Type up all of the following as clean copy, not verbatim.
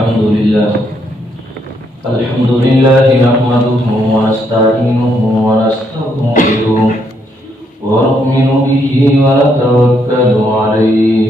الحمد لله نحمده ونستعينه ونستغفره ونؤمن به ونتوكل عليه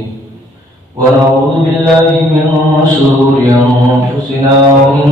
ونعوذ بالله من شرور أنفسنا ومن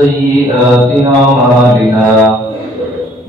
سيئات أعمالنا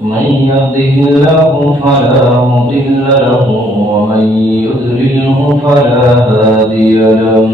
من يهده الله فلا مضل له ومن يضلله فلا هادي له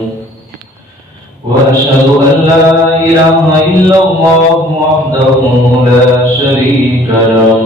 ونشهد أن لا إله إلا الله وحده لا شريك له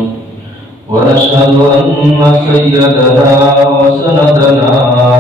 ونشهد أن سيدنا وسندنا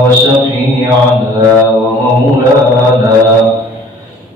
وشفيعنا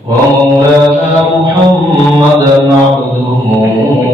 ومولانا محمدا عبده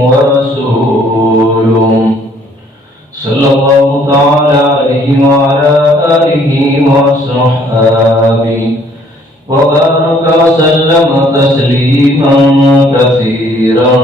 ورسوله صلى الله تعالى عليه وعلى آله وصحبه وبارك وسلم تسليما كثيرا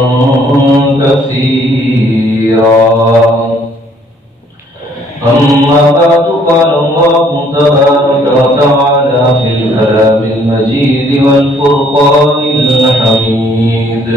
أما بعد قال الله تبارك وتعالى في الكلام المجيد والفرقان الحميد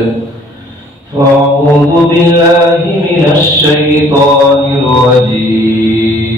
فأعوذ بالله من الشيطان الرجيم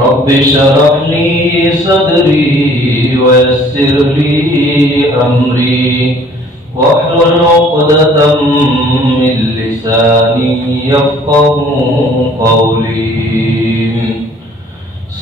رب اشرح لي صدري ويسر لي أمري واحلل عقدة من لساني يفقهوا قولي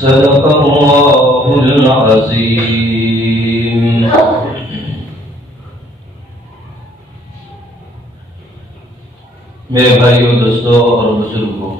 صدق الله العظيم میرے بھائیوں دوستوں اور بزرگوں،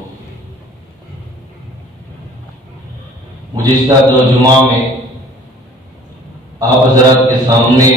گزشتہ 2 جمعہ میں آپ حضرات کے سامنے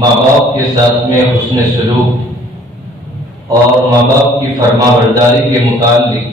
ماں باپ کے ساتھ میں حسن سلوک اور ماں باپ کی فرما برداری کے متعلق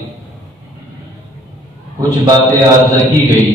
کچھ باتیں عرض کی گئی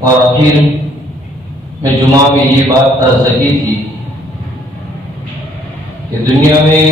اور آخر میں جمعہ میں یہ بات عرض کی تھی کہ دنیا میں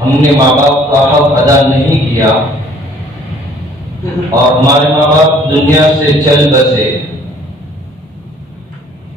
ہم نے ماں باپ کا حق ادا نہیں کیا اور ہمارے ماں باپ دنیا سے چل بسے،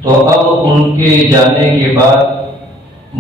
تو اب ان کے جانے کے بعد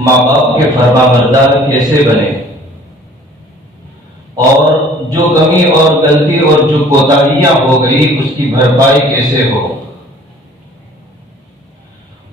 ماں باپ کے فرما بردار کیسے بنے، اور جو کمی اور غلطی اور جو کوتاہیاں ہو گئی اس کی بھرپائی کیسے ہو،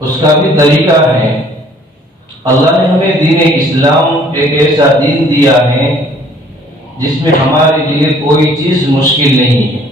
اس کا بھی طریقہ ہے۔ اللہ نے ہمیں دین اسلام ایک ایسا دین دیا ہے جس میں ہمارے لیے کوئی چیز مشکل نہیں ہے،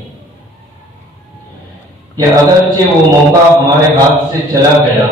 کہ اگرچہ وہ موقع ہمارے ہاتھ سے چلا گیا،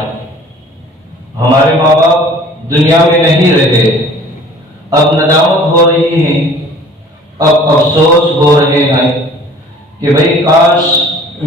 ہمارے ماں باپ دنیا میں نہیں رہے، اب ندامت ہو رہی ہے، اب افسوس ہو رہے ہیں کہ بھئی کاش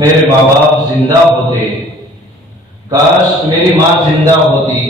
میرے ماں باپ زندہ ہوتے، کاش میری ماں زندہ ہوتی،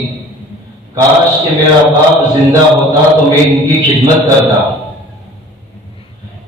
کاش کہ میرا باپ زندہ ہوتا تو میں ان کی خدمت کرتا،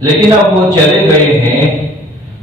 لیکن اب وہ چلے گئے ہیں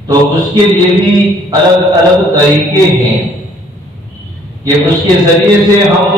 تو اس کے لیے بھی الگ الگ طریقے ہیں کہ اس کے ذریعے سے ہم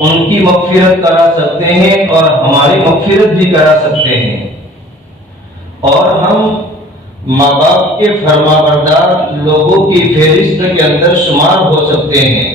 ان کی مغفرت کرا سکتے ہیں اور ہماری مغفرت بھی کرا سکتے ہیں، اور ہم ماں باپ کے فرما بردار لوگوں کی فہرست کے اندر شمار ہو سکتے ہیں۔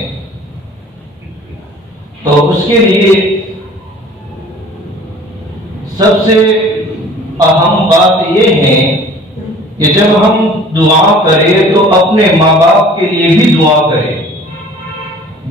تو اس کے لیے سب سے اہم بات یہ ہے کہ جب ہم دعا کریں تو اپنے ماں باپ کے لیے بھی دعا کریں،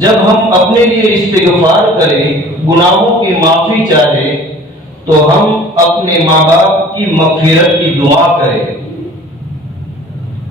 جب ہم اپنے لیے استغفار کریں، گناہوں کی معافی چاہیں، تو ہم اپنے ماں باپ کی مغفرت کی دعا کریں،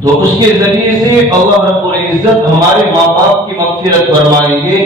تو اس کے ذریعے سے اللہ رب العزت ہمارے ماں باپ کی مغفرت فرمائیں گے،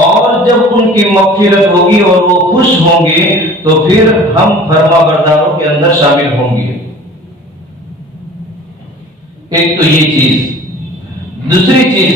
اور جب ان کی مغفرت ہوگی اور وہ خوش ہوں گے تو پھر ہم فرما برداروں کے اندر شامل ہوں گے۔ ایک تو یہ چیز، دوسری چیز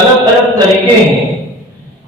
الگ الگ طریقے ہیں،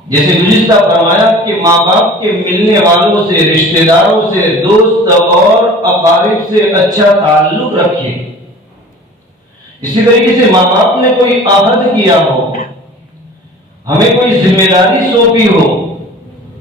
جیسے گزشتہ فرمایا کہ ماں باپ کے ملنے والوں سے، رشتہ داروں سے، دوست اور اقارب سے اچھا تعلق رکھیں۔ اسی طریقے سے ماں باپ نے کوئی عہد کیا ہو، ہمیں کوئی ذمہ داری سونپی ہو،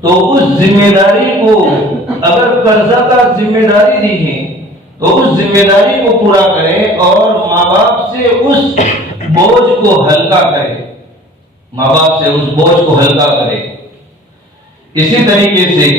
تو اس ذمہ داری کو اگر قرضہ کا ذمہ داری دی ہے تو اس ذمہ داری کو پورا کریں، اور ماں باپ سے اس بوجھ کو ہلکا کرے، ماں باپ سے اس بوجھ کو ہلکا کرے۔ اسی طریقے سے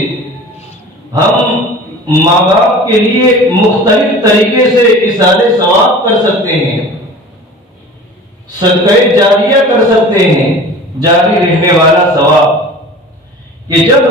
ہم ماں باپ کے لیے مختلف طریقے سے ایصال ثواب کر سکتے ہیں، صدقہ جاریہ کر سکتے ہیں، جاری رہنے والا ثواب، کہ جب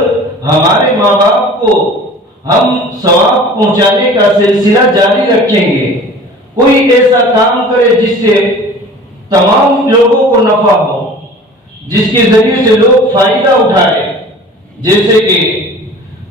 ہمارے ماں باپ کو ہم ثواب پہنچانے کا سلسلہ جاری رکھیں گے، کوئی ایسا کام کرے جس سے تمام لوگوں کو نفع ہو، جس کے ذریعے سے لوگ فائدہ اٹھائے، جیسے کہ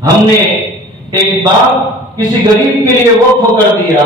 ہم نے ایک باغ کسی غریب کے لیے وقف کر دیا،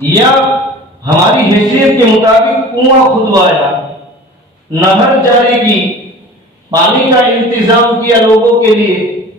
یا ہماری حیثیت کے مطابق کنواں کھدوایا، نہر جاری کی، پانی کا انتظام کیا لوگوں کے لیے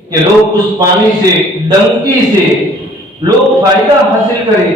کہ لوگ اس پانی سے ڈنکی سے لوگ فائدہ حاصل کریں۔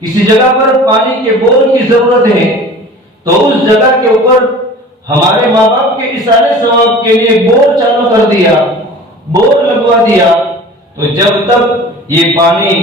کسی جگہ پر پانی کے بور کی ضرورت ہے تو اس جگہ کے اوپر ہمارے ماں باپ کے ایصال ثواب کے لیے بور چالو کر دیا، بور لگوا دیا، تو جب تک یہ پانی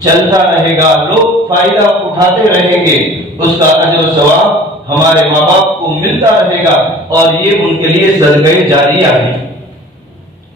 چلتا رہے گا، لوگ فائدہ اٹھاتے رہیں گے، اس کا اجر و ثواب ہمارے ماں باپ کو ملتا رہے گا، اور یہ ان کے لیے صدقہ جاریہ ہے،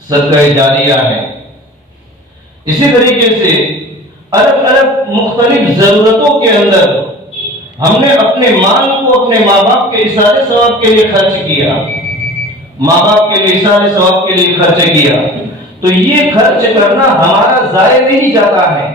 صدقہ جاریہ ہے۔ اسی طریقے سے الگ الگ مختلف ضرورتوں کے اندر ہم نے اپنے مال کو اپنے ماں باپ کے ایصال ثواب کے لیے خرچ کیا، ماں باپ کے لیے ایصال ثواب کے لیے خرچ کیا، تو یہ خرچ کرنا ہمارا ضائع نہیں جاتا ہے۔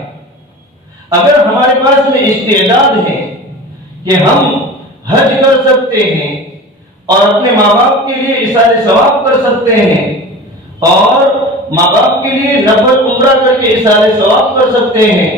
اگر ہمارے پاس میں استعداد ہے کہ ہم حج کر سکتے ہیں اور اپنے ماں باپ کے لیے ایصال ثواب کر سکتے ہیں، اور ماں باپ کے لیے نفل عمرہ کر کے ایصال ثواب کر سکتے ہیں،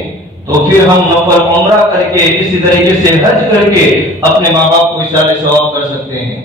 تو پھر ہم نفل عمرہ کر کے اسی طریقے سے حج کر کے اپنے ماں باپ کو ایصال ثواب کر سکتے ہیں۔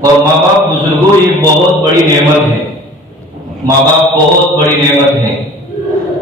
اور ماں باپ بزرگوں یہ بہت بڑی نعمت ہے، ماں باپ بہت بڑی نعمت ہے،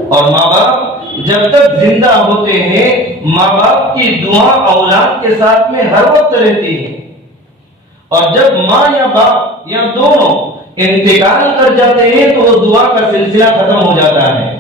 اور ماں باپ جب تک زندہ ہوتے ہیں ماں باپ کی دعا اولاد کے ساتھ میں ہر وقت رہتی ہے، اور جب ماں یا باپ یا دونوں انتقال کر جاتے ہیں تو وہ دعا کا سلسلہ ختم ہو جاتا ہے۔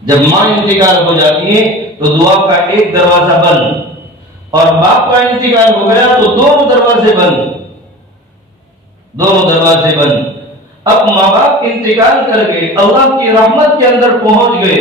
جب ماں انتقال ہو جاتی ہے تو دعا کا ایک دروازہ بند، اور باپ کا انتقال ہو گیا تو دونوں دروازے بند، دونوں دروازے بند۔ اب ماں باپ انتقال کر گئے، اللہ کی رحمت کے اندر پہنچ گئے،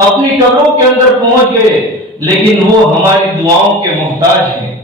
اپنی قبروں کے اندر پہنچ گئے، لیکن وہ ہماری دعاؤں کے محتاج ہیں،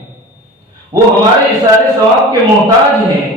وہ ہمارے ایصال ثواب کے محتاج ہیں،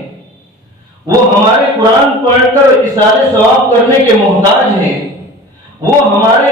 وہ ہمارے قرآن پڑھ کر ایصال ثواب کرنے کے محتاج ہیں، وہ ہمارے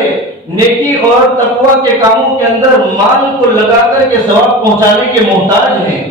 نیکی اور تقوی کے کاموں کے اندر مال کو لگا کر کے ثواب پہنچانے کے محتاج ہیں،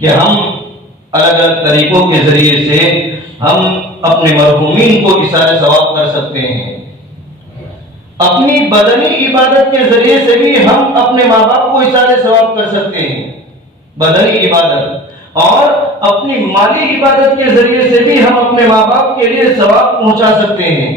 کہ ہم الگ الگ طریقوں کے ذریعے سے ہم اپنے مرحومین کو ایصال ثواب کر سکتے ہیں۔ اپنی بدنی عبادت کے ذریعے سے بھی ہم اپنے ماں باپ کو ایصال ثواب کر سکتے ہیں، بدنی عبادت، اور اپنی مالی عبادت کے ذریعے سے بھی ہم اپنے ماں باپ کے لیے ثواب پہنچا سکتے ہیں۔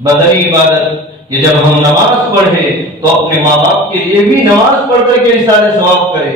بدنی عبادت کہ جب ہم نماز پڑھے تو اپنے ماں باپ کے لیے بھی نماز پڑھ کر کے ایصال ثواب کریں،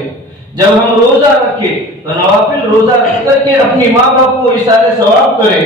جب ہم روزہ رکھے تو نوافل روزہ رکھ کر کے اپنی ماں باپ کو ایصال ثواب کریں،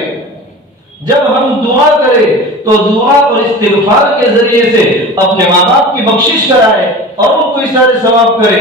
جب ہم دعا کریں تو دعا اور استغفار کے ذریعے سے اپنے ماں باپ کی بخشش کرائے اور ان کو ایصال ثواب کرے،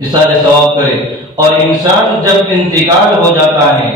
ایصال ثواب کرے۔ اور انسان جب انتقال ہو جاتا ہے،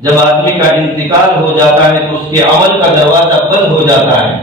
جب آدمی کا انتقال ہو جاتا ہے تو اس کے عمل کا دروازہ بند ہو جاتا ہے،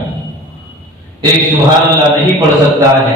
ایک سبحان اللہ نہیں پڑھ سکتا ہے،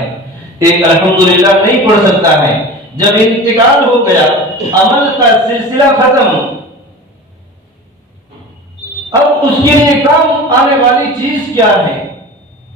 ایک الحمدللہ نہیں پڑھ سکتا ہے۔ جب انتقال ہو گیا عمل کا سلسلہ ختم، اب اس کے لیے کام آنے والی چیز کیا ہے؟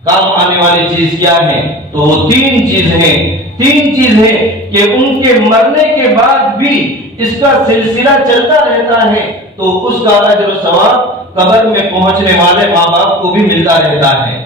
کام آنے والی چیز کیا ہے؟ تو وہ تین چیز ہے کہ ان کے مرنے کے بعد بھی اس کا سلسلہ چلتا رہتا ہے، تو اس کا اجر و ثواب قبر میں پہنچنے والے ماں باپ کو بھی ملتا رہتا ہے،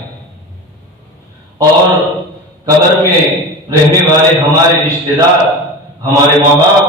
اور قبر میں رہنے والے ہمارے رشتہ دار، ہمارے ماں باپ،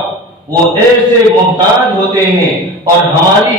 وہ ایسے محتاج ہوتے ہیں اور ہماری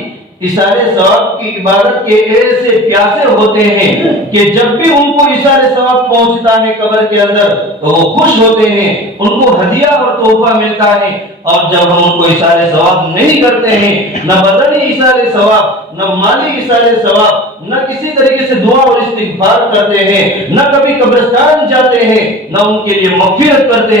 ایثار ثواب کی عبادت کے ایسے پیاسے ہوتے ہیں کہ جب بھی ان کو ایثار ثواب پہنچتا ہے قبر کے اندر تو وہ خوش ہوتے ہیں، ان کو ہدیہ اور تحفہ ملتا ہے۔ اور جب ہم ان کو ایثار ثواب نہیں کرتے ہیں، نہ بدنی ایثار ثواب، نہ مالی ایثار ثواب، نہ کسی طریقے سے دعا اور استغفار کرتے ہیں، نہ کبھی قبرستان جاتے ہیں، نہ ان کے لیے مغفرت کرتے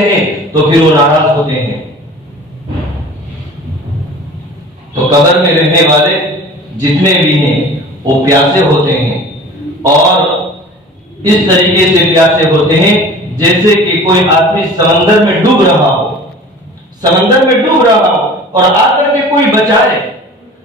ہیں، تو پھر وہ ناراض ہوتے ہیں۔ تو قبر میں رہنے والے جتنے بھی ہیں وہ پیاسے ہوتے ہیں، اور اس طریقے سے پیاسے ہوتے ہیں جیسے کہ کوئی آدمی سمندر میں ڈوب رہا ہو، سمندر میں ڈوب رہا ہو اور آ کر کے کوئی بچائے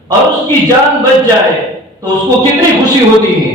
اور اس کی جان بچ جائے تو اس کو کتنی خوشی ہوتی ہے۔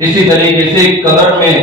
اسی طریقے سے قبر میں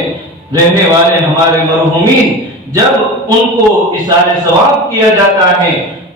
رہنے والے ہمارے مرحومین، جب ان کو ایثار ثواب کیا جاتا ہے،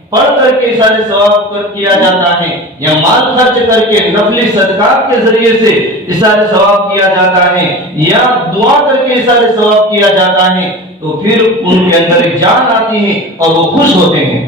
پڑھ کر کے ایثار ثواب کیا جاتا ہے، یا مال خرچ کر کے نفلی صدقات کے ذریعے سے ایثار ثواب کیا جاتا ہے، یا دعا کر کے ایثار ثواب کیا جاتا ہے، تو پھر ان کے اندر ایک جان آتی ہے اور وہ خوش ہوتے ہیں،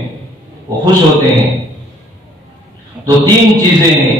وہ خوش ہوتے ہیں۔ تو تین چیزیں ہیں،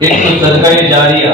ایک تو صدقہ جاریہ،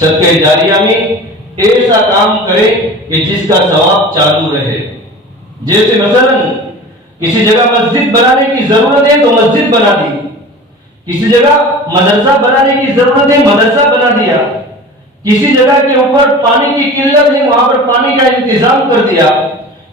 صدقہ جاریہ میں ایسا کام کرے کہ جس کا ثواب چالو رہے، جیسے مثلا کسی جگہ مسجد بنانے کی ضرورت ہے تو مسجد بنا دی، کسی جگہ مدرسہ بنانے کی ضرورت ہے مدرسہ بنا دیا، کسی جگہ کے اوپر پانی کی قلت ہے وہاں پر پانی کا انتظام کر دیا،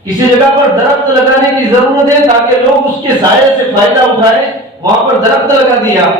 کسی جگہ پر درخت لگانے کی ضرورت ہے تاکہ لوگ اس کے سائے سے فائدہ اٹھائیں، وہاں پر درخت لگا دیا،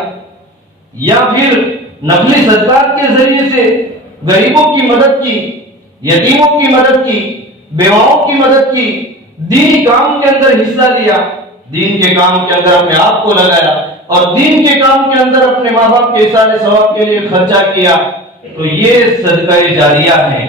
یا پھر نفلی صدقات کے ذریعے سے غریبوں کی مدد کی، یتیموں کی مدد کی، بیواؤں کی مدد کی، دینی کام کے اندر حصہ لیا، دین کے کام کے اندر اپنے آپ کو لگایا، اور دین کے کام کے اندر اپنے ماں باپ کے ایثار ثواب کے لیے خرچہ کیا، تو یہ صدقہ جاریہ ہے۔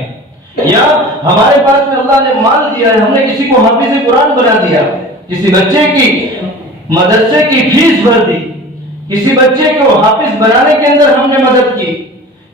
یا ہمارے پاس میں اللہ نے مال دیا ہے، ہم نے کسی کو حافظ قرآن بنا دیا، کسی بچے کی مدرسے کی فیس بھر دی، کسی بچے کو حافظ بنانے کے اندر ہم نے مدد کی،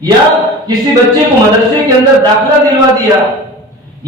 یا کسی بچے کو مدرسے کے اندر داخلہ دلوا دیا،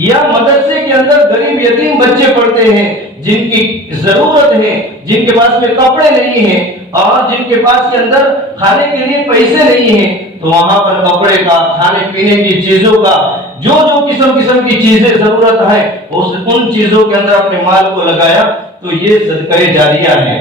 یا مدرسے کے اندر غریب یتیم بچے پڑھتے ہیں جن کی ضرورت ہے، جن کے پاس میں کپڑے نہیں ہیں اور جن کے پاس کے اندر کھانے کے لیے پیسے نہیں ہیں، تو وہاں پر کپڑے کا، کھانے پینے کی چیزوں کا، جو قسم کی چیزیں ضرورت ہے ان چیزوں کے اندر اپنے مال کو لگایا، تو یہ صدقہ جاریہ ہے،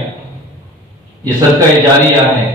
یہ صدقہ جاریہ ہے۔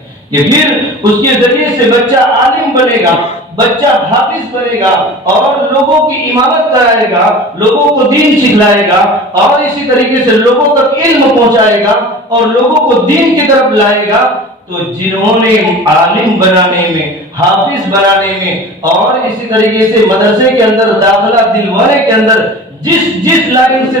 یہ پھر اس کے ذریعے سے بچہ عالم بنے گا، بچہ حافظ بنے گا اور لوگوں کی امامت کرائے گا، لوگوں کو دین سکھلائے گا، اور اسی طریقے سے لوگوں تک علم پہنچائے گا اور لوگوں کو دین کی طرف لائے گا۔ تو جنہوں نے عالم بنانے میں، حافظ بنانے میں اور اسی طریقے سے مدرسے کے اندر داخلہ دلوانے کے اندر جس لائن سے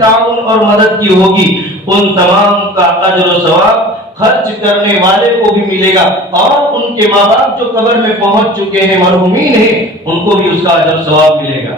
تعاون اور مدد کی ہوگی، ان تمام کا اجر و ثواب خرچ کرنے والے کو بھی ملے گا، اور ان کے ماں باپ جو قبر میں پہنچ چکے ہیں، مرحومین ہیں، ان کو بھی اس کا اجر و ثواب ملے گا۔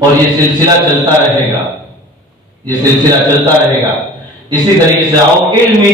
اور یہ سلسلہ چلتا رہے گا، یہ سلسلہ چلتا رہے گا۔ اسی طریقے سے او علم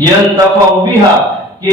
ينتفع بها، کہ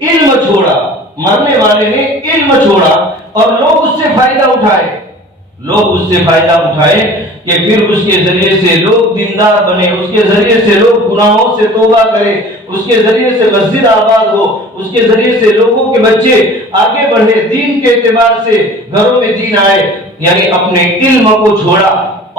علم چھوڑا، مرنے والے نے علم چھوڑا اور لوگ اس سے فائدہ اٹھائے، لوگ اس سے فائدہ اٹھائے کہ پھر اس کے ذریعے سے لوگ دیندار بنے، اس کے ذریعے سے لوگ گناہوں سے توبہ کرے، اس کے ذریعے سے مسجد آباد ہو، اس کے ذریعے سے لوگوں کے بچے آگے بڑھے، دین کے اعتبار سے گھروں میں دین آئے۔ یعنی اپنے علم کو چھوڑا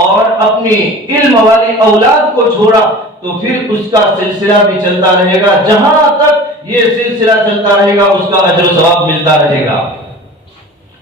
اور اپنی علم والی اولاد کو چھوڑا، تو پھر اس کا سلسلہ بھی چلتا رہے گا، جہاں تک یہ سلسلہ چلتا رہے گا اس کا اجر و ثواب ملتا رہے گا۔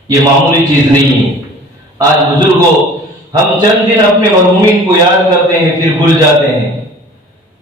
یہ معمولی چیز نہیں ہے۔ آج بزرگوں، ہم چند دن اپنے مرحومین کو یاد کرتے ہیں پھر بھول جاتے ہیں،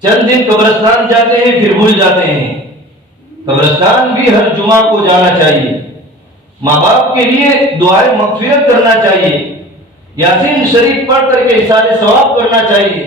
چند دن قبرستان جاتے ہیں پھر بھول جاتے ہیں۔ قبرستان بھی ہر جمعہ کو جانا چاہیے، ماں باپ کے لیے دعائیں مغفرت کرنا چاہیے، یاسین شریف پڑھ کر کے ایثار ثواب کرنا چاہیے،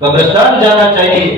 قبرستان جانا چاہیے۔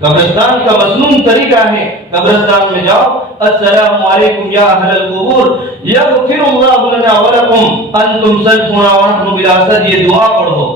قبرستان کا مسنون طریقہ ہے، قبرستان میں جاؤ، السلام علیکم یا اہل القبور یغفر اللہ لنا ولکم انتم سلفنا ونحن بالاسد، یہ دعا پڑھو،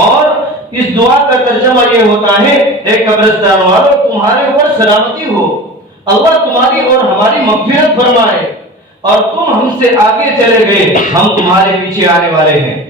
اور اس دعا کا ترجمہ یہ ہوتا ہے، اے قبرستان والو تمہارے اوپر سلامتی ہو، اللہ تمہاری اور ہماری مغفرت فرمائے، اور تم ہم سے آگے چلے گئے، ہم تمہارے پیچھے آنے والے ہیں،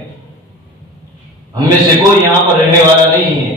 ہم میں سے کوئی یہاں پر رہنے والا نہیں ہے۔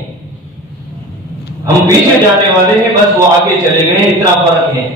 ہم پیچھے جانے والے ہیں، بس وہ آگے چلے گئے، اتنا فرق ہے۔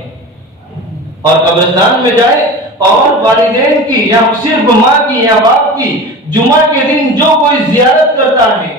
اور قبرستان میں جائے اور والدین کی یا صرف ماں کی یا باپ کی جمعہ کے دن جو کوئی زیارت کرتا ہے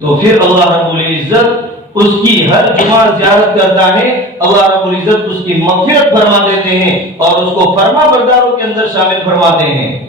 تو پھر اللہ رب العزت اس کی ہر جمعہ زیارت کرتا ہے، اللہ رب العزت اس کی مغفرت فرما دیتے ہیں اور اس کو فرما برداروں کے اندر شامل فرماتے ہیں۔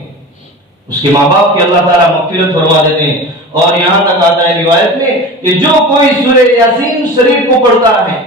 اس کے ماں باپ کی اللہ تعالیٰ مغفرت فرما دیتے ہیں۔ اور یہاں تک آتا ہے روایت میں کہ جو کوئی سورہ یاسین شریف کو پڑھتا ہے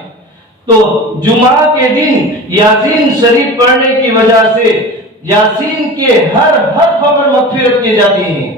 تو جمعہ کے دن یاسین شریف پڑھنے کی وجہ سے یاسین کے ہر حرف پر مغفرت کی جاتی ہے۔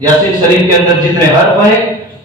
یاسین شریف کے اندر جتنے حرف ہیں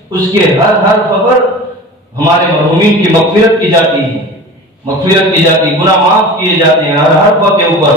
اس کے ہر حرف پر ہمارے مرحومین کی مغفرت کی جاتی ہے، مغفرت کی جاتی ہے، گناہ معاف کیے جاتے ہیں ہر حرف کے اوپر۔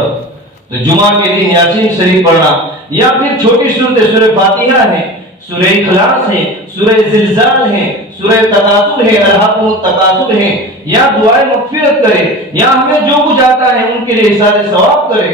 تو جمعہ کے دن یاسین شریف پڑھنا یا پھر چھوٹی صورت سورہ فاتحہ ہے، سورہ اخلاص ہے، سورہ زلزال ہے، سورہ تکاثر ہے، الہاکم التکاثر ہے، یا دعائے مغفرت کرے یا ہمیں جو کچھ آتا ہے ان کے لیے احسان ثواب کرے،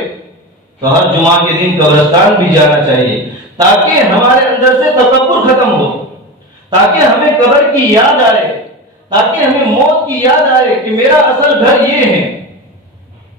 تو ہر جمعہ کے دن قبرستان بھی جانا چاہیے تاکہ ہمارے اندر سے تکبر ختم ہو، تاکہ ہمیں قبر کی یاد آئے، تاکہ ہمیں موت کی یاد آئے کہ میرا اصل گھر یہ ہے،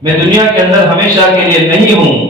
میں دنیا کے اندر ہمیشہ کے لیے نہیں ہوں۔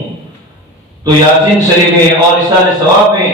تو یاسین شریف ہے اور احسان ثواب ہے،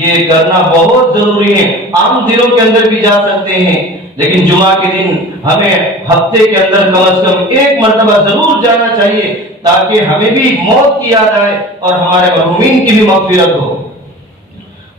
یہ کرنا بہت ضروری ہے۔ عام دنوں کے اندر بھی جا سکتے ہیں لیکن جمعہ کے دن ہمیں ہفتے کے اندر کم از کم ایک مرتبہ ضرور جانا چاہیے تاکہ ہمیں بھی موت کی یاد آئے اور ہمارے مرحومین کی بھی مغفرت ہو۔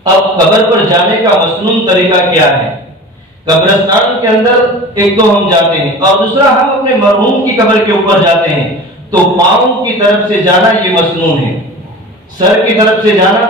اب قبر پر جانے کا مسنون طریقہ کیا ہے؟ قبرستان کے اندر ایک تو ہم جاتے ہیں اور دوسرا ہم اپنے مرحوم کی قبر کے اوپر جاتے ہیں تو پاؤں کی طرف سے جانا یہ مسنون ہے، سر کی طرف سے جانا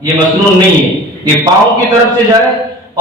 یہ مسنون نہیں ہے۔ یہ پاؤں کی طرف سے جائے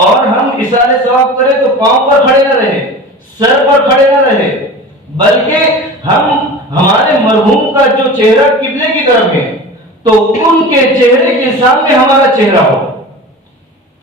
اور ہم احسان ثواب کریں تو پاؤں پر کھڑے نہ رہے، سر پر کھڑے نہ رہے، بلکہ ہم ہمارے مرحوم کا جو چہرہ قبلے کی طرف ہے تو ان کے چہرے کے سامنے ہمارا چہرہ ہو،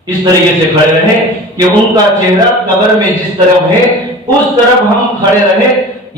اس طریقے سے کھڑے رہیں کہ ان کا چہرہ قبر میں جس طرف ہے اس طرف ہم کھڑے رہیں،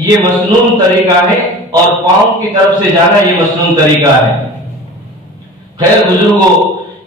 یہ مسنون طریقہ ہے۔ اور پاؤں کی طرف سے جانا یہ مسنون طریقہ ہے۔ خیر بزرگوں،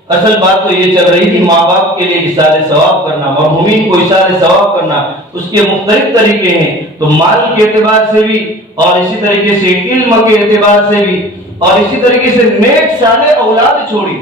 اصل بات تو یہ چل رہی تھی ماں باپ کے لیے احسان ثواب کرنا، مرحومین کو احسان ثواب کرنا، اس کے مختلف طریقے ہیں، تو مال کے اعتبار سے بھی اور اسی طریقے سے علم کے اعتبار سے بھی اور اسی طریقے سے نیک صالح اولاد چھوڑی۔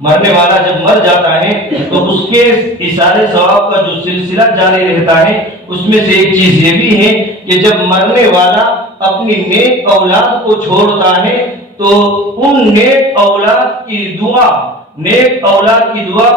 مرنے والا جب مر جاتا ہے تو اس کے احسان ثواب کا جو سلسلہ جاری رہتا ہے، اس میں سے ایک چیز یہ بھی ہے کہ جب مرنے والا اپنی نیک اولاد کو چھوڑتا ہے تو ان نیک اولاد کی دعا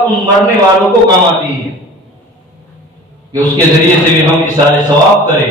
ان مرنے والوں کو کام آتی ہے کہ اس کے ذریعے سے بھی ہم احسان ثواب کریں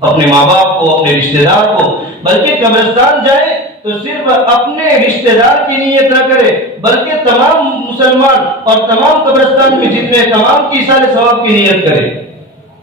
اپنے ماں باپ کو، اپنے رشتہ دار کو، بلکہ قبرستان جائے تو صرف اپنے رشتہ دار کی نیت نہ کرے بلکہ تمام مسلمان اور تمام قبرستان میں جتنے تمام کی احسان ثواب کی نیت کرے،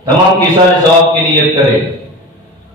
تمام کی احسان ثواب کی نیت کرے۔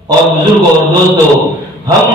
اور بزرگوں اور دوستوں، ہم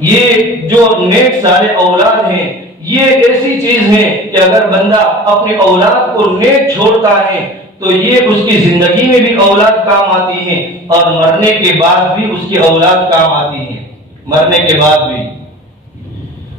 یہ جو نیک سارے اولاد ہیں یہ ایسی چیز ہے کہ اگر بندہ اپنے اولاد کو نیک چھوڑتا ہے تو یہ اس کی زندگی میں بھی اولاد کام آتی ہے اور مرنے کے بعد بھی اس کی اولاد کام آتی ہے، مرنے کے بعد بھی۔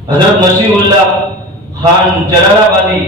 حضرت مسیح اللہ خان جلال آبادی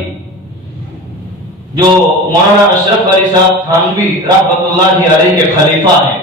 جو مولانا اشرف علی صاحب تھانوی رحمۃ اللہ علیہ کے خلیفہ ہیں،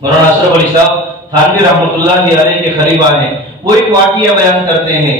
مولانا اشرف علی صاحب تھانوی رحمۃ اللہ علیہ کے خلیفہ ہیں، وہ ایک واقعہ بیان کرتے ہیں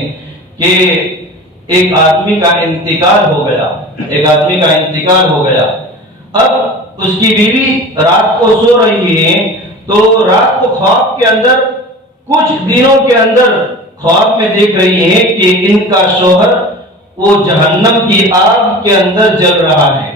کہ ایک آدمی کا انتقال ہو گیا، اب اس کی بیوی رات کو سو رہی ہے تو رات کو خواب کے اندر کچھ دنوں کے اندر خواب میں دیکھ رہی ہے کہ ان کا شوہر وہ جہنم کی آگ کے اندر جل رہا ہے۔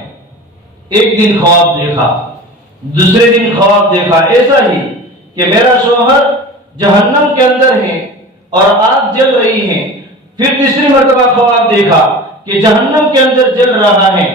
ایک دن خواب دیکھا، دوسرے دن خواب دیکھا ایسا ہی کہ میرا شوہر جہنم کے اندر ہے اور آگ جل رہی ہے، پھر تیسری مرتبہ خواب دیکھا کہ جہنم کے اندر جل رہا ہے،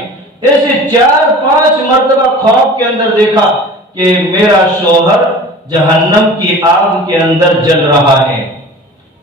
ایسے 4-5 مرتبہ خواب کے اندر دیکھا کہ میرا شوہر جہنم کی آگ کے اندر جل رہا ہے۔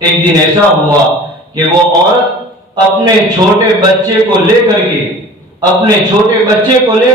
ایک دن ایسا ہوا کہ وہ عورت اپنے چھوٹے بچے کو لے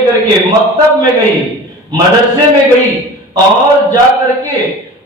کر کے مکتب میں گئی، مدرسے میں گئی اور جا کر کے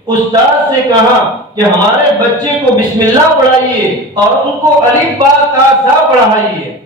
استاد سے کہا کہ ہمارے بچے کو بسم اللہ پڑھائیے اور ان کو الف با تا ثا پڑھائیے،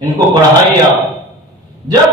ان کو پڑھائیے۔ جب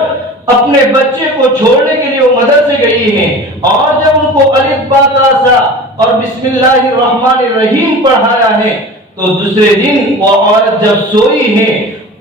اپنے بچے کو چھوڑنے کے لیے وہ مدرسے گئی ہیں اور جب ان کو الف با تا سا اور بسم اللہ الرحمن الرحیم پڑھایا ہے تو دوسرے دن وہ عورت جب سوئی ہے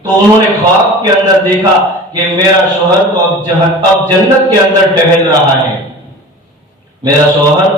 تو انہوں نے خواب کے اندر دیکھا کہ میرا شوہر تو اب جنت کے اندر ٹہل رہا ہے، میرا شوہر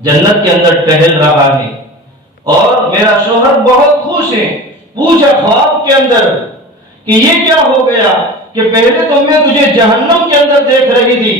جنت کے اندر ٹہل رہا ہے اور میرا شوہر بہت خوش ہے۔ پوچھا خواب کے اندر کہ یہ کیا ہو گیا کہ پہلے تو میں تجھے جہنم کے اندر دیکھ رہی تھی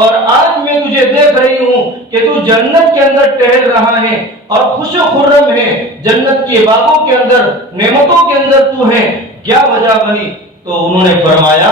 اور آج میں تجھے دیکھ رہی ہوں کہ تو جنت کے اندر ٹہل رہا ہے اور خوش و خرم ہے، جنت کے باغوں کے اندر نعمتوں کے اندر تو ہے، کیا وجہ بنی؟ تو انہوں نے فرمایا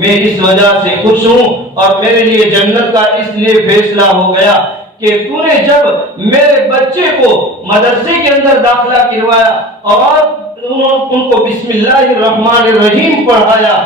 میں اس وجہ سے خوش ہوں اور میرے لیے جنت کا اس لیے فیصلہ ہو گیا کہ تو نے جب میرے بچے کو مدرسے کے اندر داخلہ کروایا اور ان کو بسم اللہ الرحمن الرحیم پڑھایا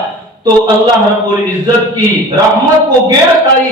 تو اللہ رب العزت کی رحمت کو گرفت آئی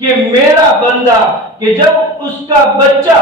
کہ میرا بندہ کہ جب اس کا بچہ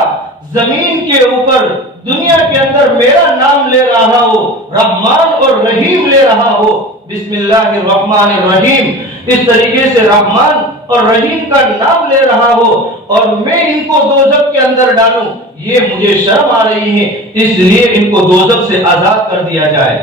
زمین کے اوپر دنیا کے اندر میرا نام لے رہا ہو، رحمان اور رحیم لے رہا ہو، بسم اللہ الرحمن الرحیم، اس طریقے سے رحمان اور رحیم کا نام لے رہا ہو اور میں ان کو دوزخ کے اندر ڈالوں، یہ مجھے شرم آ رہی ہے، اس لیے ان کو دوزخ سے آزاد کر دیا جائے۔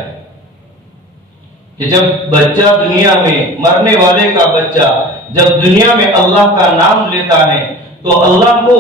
کہ جب بچہ دنیا میں مرنے والے کا بچہ جب دنیا میں اللہ کا نام لیتا ہے تو اللہ کو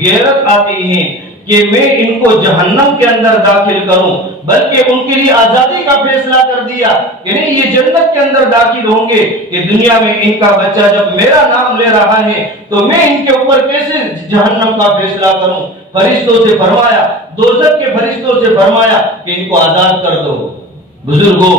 غیرت آتی ہے کہ میں ان کو جہنم کے اندر داخل کروں، بلکہ ان کے لیے آزادی کا فیصلہ کر دیا کہ نہیں یہ جنت کے اندر داخل ہوں گے کہ دنیا میں ان کا بچہ جب میرا نام لے رہا ہے تو میں ان کے اوپر کیسے جہنم کا فیصلہ کروں۔ فرشتوں سے فرمایا، دوزخ کے فرشتوں سے فرمایا کہ ان کو آزاد کر دو۔ بزرگوں،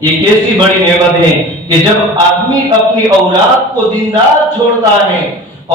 یہ کیسی بڑی نعمت ہے کہ جب آدمی اپنی اولاد کو دیندار چھوڑتا ہے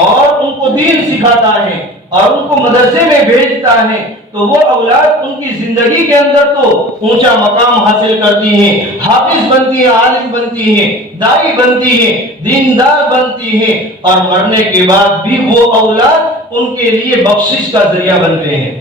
اور ان کو دین سکھاتا ہے اور ان کو مدرسے میں بھیجتا ہے تو وہ اولاد ان کی زندگی کے اندر تو اونچا مقام حاصل کرتی ہیں، حافظ بنتی ہے، عالم بنتی ہے، داعی بنتی ہے، دیندار بنتی ہے اور مرنے کے بعد بھی وہ اولاد ان کے لیے بخشش کا ذریعہ بنتے ہیں،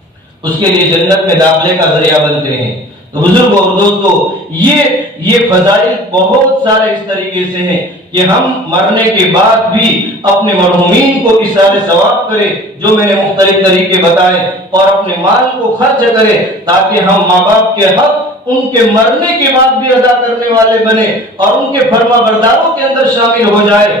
اس کے لیے جنت میں داخلے کا ذریعہ بنتے ہیں۔ تو بزرگ اور دوستو، یہ فضائل بہت سارے اس طریقے سے ہیں کہ ہم مرنے کے بعد بھی اپنے مرحومین کو اثار ثواب کرے جو میں نے مختلف طریقے بتائے اور اپنے مال کو خرچ کرے تاکہ ہم ماں باپ کے حق ان کے مرنے کے بعد بھی ادا کرنے والے بنے اور ان کے فرما برداروں کے اندر شامل ہو جائے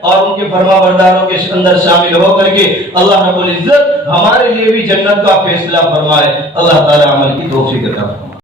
اور ان کے فرما برداروں کے اندر شامل ہو کر کے اللہ رب العزت ہمارے لیے بھی جنت کا فیصلہ فرمائے۔ اللہ تعالی عمل کی توفیق عطا فرمائے۔